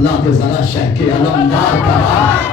बतला दे जरा शह के अलमदार का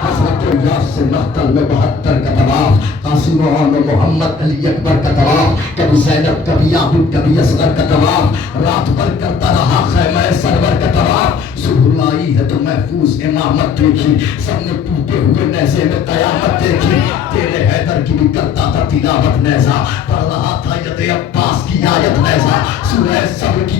हजरत यास से मख्तल में 72 का तवाफ, कासिम और मोहम्मद अली अकबर का तवाफ, कभी ज़ैनब कभी याकूब कभी असगर का तवाफ, रात भर करता रहा खैमा सरवर का तवाफ। सुबह आई है तो महफूज इमामत देखी, सबने टूटे हुए नेज़े में कयामत देखी। तेरे हैदर की भी करता था तिलावत नेज़ा, पढ़ रहा था यदे अब्बास की आयत नेज़ा, सूरह सब्र की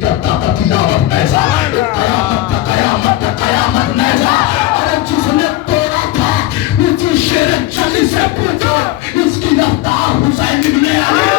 करता था तिलावत नेज़ा। कयामत नेज़ा, अरे जिसने तोड़ा था उसी शेर चली से पूछो इसकी रफ्तार हुसैन इब्ने अली।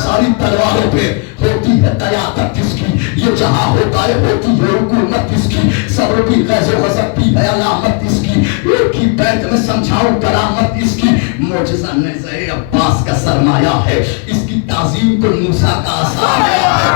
सारी तलवारों पे होती है कयामत किसकी, ये जहां होता है होती है हुकूमत किसकी, सब्र की गैज़ो गज़ब की है अलामत इसकी, एक ही बैत में समझाऊं करामत इसकी। मौजज़ा नेज़े अब्बास का सरमाया है, इसकी ताज़ीम को मूसा का आसाया है।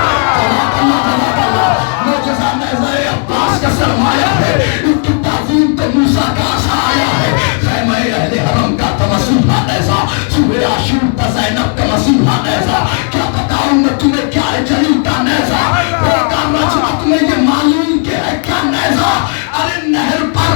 मौजज़ा नेज़े अब्बास का सरमाया है, इसकी ताज़ीम को मूसा का आसाया है। ख़ैमा अहले हरम का तमस्सूहा नेज़ा, सूरह आशूर का ज़ैनब का मसीहा नेज़ा, क्या बताऊं मैं तुम्हें क्या है जली का नेज़ा, होगा रजमत में ये मालूम के है क्या नेज़ा। अरे नहर पर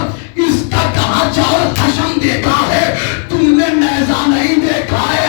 इसका कहाँ जाओ हशम देखा है, तुमने नेज़ा नहीं देखा है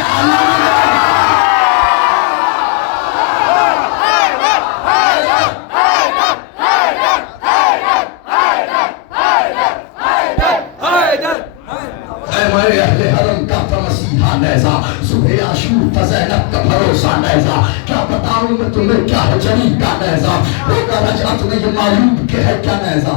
अहले हरम का मसीहा नेज़ा, सुबह आशूर था ज़ैनब का भरोसा नेज़ा, क्या बताऊं मैं तुम्हें क्या है जली का नेज़ा, होगा रजत में ये मालूम के है क्या नेज़ा।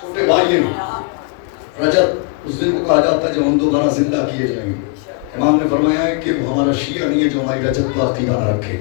छोटे भाई रजत उस दिन को कहा जाता है जब हम दोबारा जिंदा किए जाएंगे। इमाम ने फरमाया है कि वो हमारा शिया नहीं है जो हमारी रजत को अकीदा न रखे,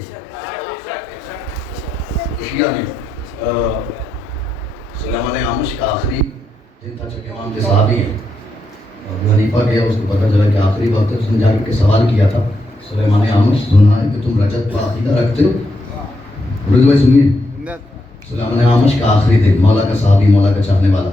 शिया नहीं। सुलेमान आमश का आखिरी दिन था चूँकि इमाम के सहाबी हैं, अबू हनीफा गया, उसको पता चला कि आखिरी वक्त है, उसने जाकर के सवाल किया था सुलेमान आमश सुना है कि तुम रजत को अकीदा रखते हो। भाई सुनिए, सुलेमान आमश का आखिरी दिन, मौला का सहाबी, मौला का चाहने वाला,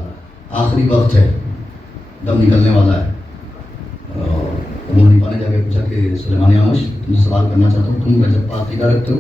आखिरी वक्त है, दम निकलने वाला है। अबू हनीफा ने जाकर पूछा कि सुलेमान आमश तुमसे सवाल करना चाहता हूँ, तुम रजत को अकीदा रखते हो?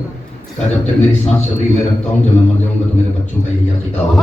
कहा जब तक मेरी सांस चल रही मैं रखता हूँ, जब मैं मर जाऊँगा तो मेरे बच्चों का यही अकीदा होगा।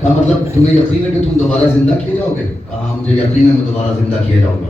क्या मतलब तुम्हें यकीन है कि तुम दोबारा जिंदा किए जाओगे? कहा मुझे यकीन है मैं दोबारा जिंदा किए जाऊंगा।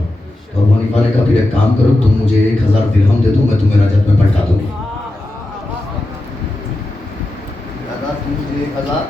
तो अबू हनीफा ने कहा फिर एक काम करो, तुम मुझे 1000 दिरहम दे दो, मैं तुम्हें रजत में पलटा दूंगी। तुम मुझे 1000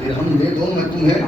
दिरहम दे दो, मैं तुम्हें,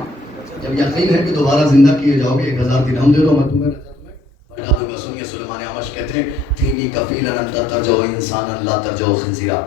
जब यकीन है कि दोबारा जिंदा किए जाओगे, 1000 दिरहम दे दो, मैं तुम्हें रजत में पलटा दूंगा। सुनिए सुलेमान आमश कहते हैं थीनी कफीलन अंता तरजो इंसान ला तरजो खिंजीरा,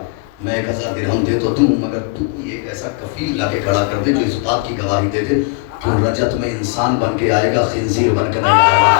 मैं 1000 दिरहम दे तो तुम, मगर तुम एक ऐसा कफील लाके खड़ा कर दे जो इस बात की गवाही दे दे तो रजत में इंसान बन के आएगा, खिंजीर बन के नहीं आएगा।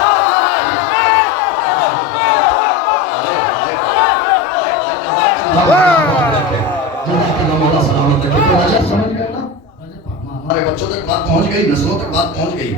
हमारे बच्चों तक बात पहुंच गई, नस्लों तक बात पहुंच गई।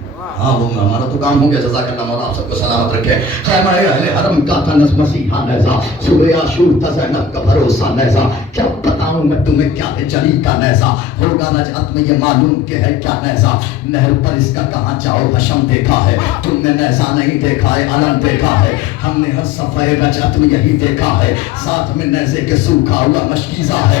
हाँ वो हमारा तो काम हो गया, जज़ाकल्लाह मौला आप सबको सलामत रखे। ख़ैमा अहले हरम का था मसीहा नेज़ा, सूरह आशूर था ज़ैनब का भरोसा नेज़ा, क्या बताऊं मैं तुम्हें क्या है जली का नेज़ा, होगा रजअत में ये मालूम के है क्या नेज़ा। नहर पर इसका कहाँ जाओ हशम देखा है, तुमने नेज़ा नहीं देखा है अलम देखा है, हमने हर सफ़े रजअत में यही देखा है, साथ में नेज़े के सूखा हुआ मशकीज़ा है,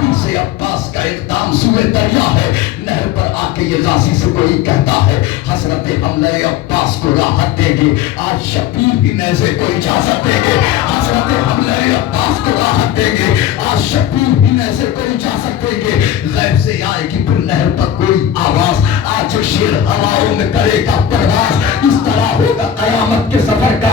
पीछे अब्बास का इक़दाम सूए दरिया है। नहर पर आके ये गाज़ी से कोई कहता है हसरत हमले अब्बास को राहत देगी, आज शबीर भी नेज़े को इजाजत देंगे। हसरत हमले अब्बास को राहत देंगे, आज शबीर भी नेज़े को इजाजत देंगे। गैब से आएगी फिर नहर पर कोई आवाज, आज शेर हवाओं में करेगा परवाज, इस तरह होगा कयामत के सफर का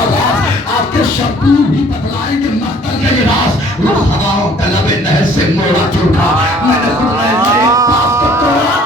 आगाज, आपके शबीर भी बतलाएंगे मख्तल में राज। वो हवाओं का लबे नहर से मोड़ा झूठा, मैंने खुद नेज़े अब्बास को तोड़ा,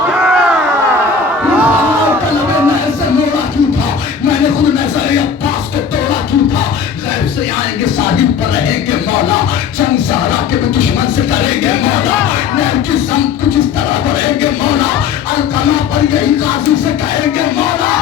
मैंने खुद नेज़े अब्बास को तोड़ा क्यों था। गैब से आएंगे साहिब पर रहेंगे मौला, जंग सहरा के भी दुश्मन से करेंगे मौला, नहर की समत कुछ इस तरह बढ़ेंगे मौला, अलकमा पर यही गाजी से कहेंगे मौला।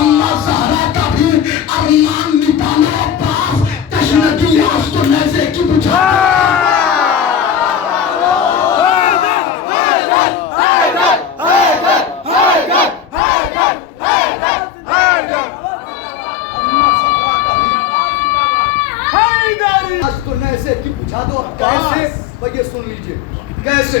कैसे भैया सुन लीजिए कैसे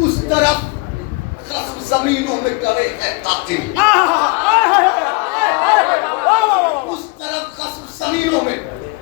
उस तरफ खस्म जमीनों में करे है कातिल उस तरफ खस्म जमीनों में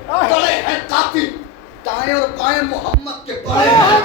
करे हैं कातिल दाएं और बाएं मोहम्मद के पड़े हैं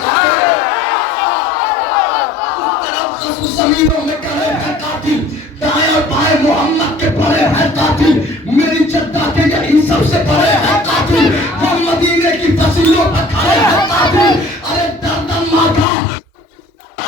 उस तरफ खस्म जमीनों में करे हैं कातिल दाएं और बाएं मोहम्मद के पड़े हैं कातिल मेरी जद्दा के यही सबसे बड़े हैं कातिल वो मदीने की तस्वीरों पर खड़े हैं कातिल अरे दर्दन माथा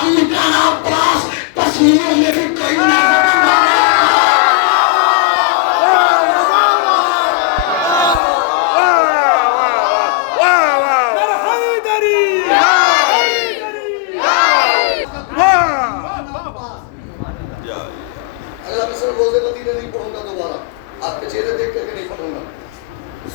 निकाला पास तस्वीरों में भी कोई नहीं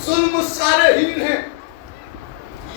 जुल्म सारे हीन हैं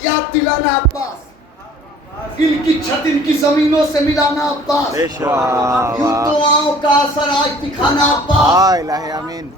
या दिलाना अब्बास इनकी छत इनकी जमीनों से मिलाना अब्बास यूं दुआओं का असर आज दिखाना अब्बास आमीन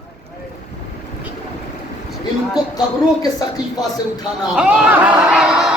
इनको कब्रों के सकीफा से उठाना अब्बास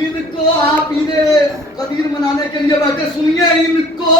इनको आप इन्हें कदीर मनाने के लिए बैठे सुनिए इनको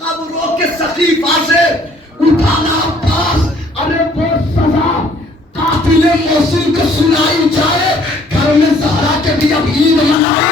कब्रों के सकीफा से उठाना अब्बास अरे वो सजा कातिले मौसम को सुनाई जाए घर में ज़हरा के भी अब ईद मनाई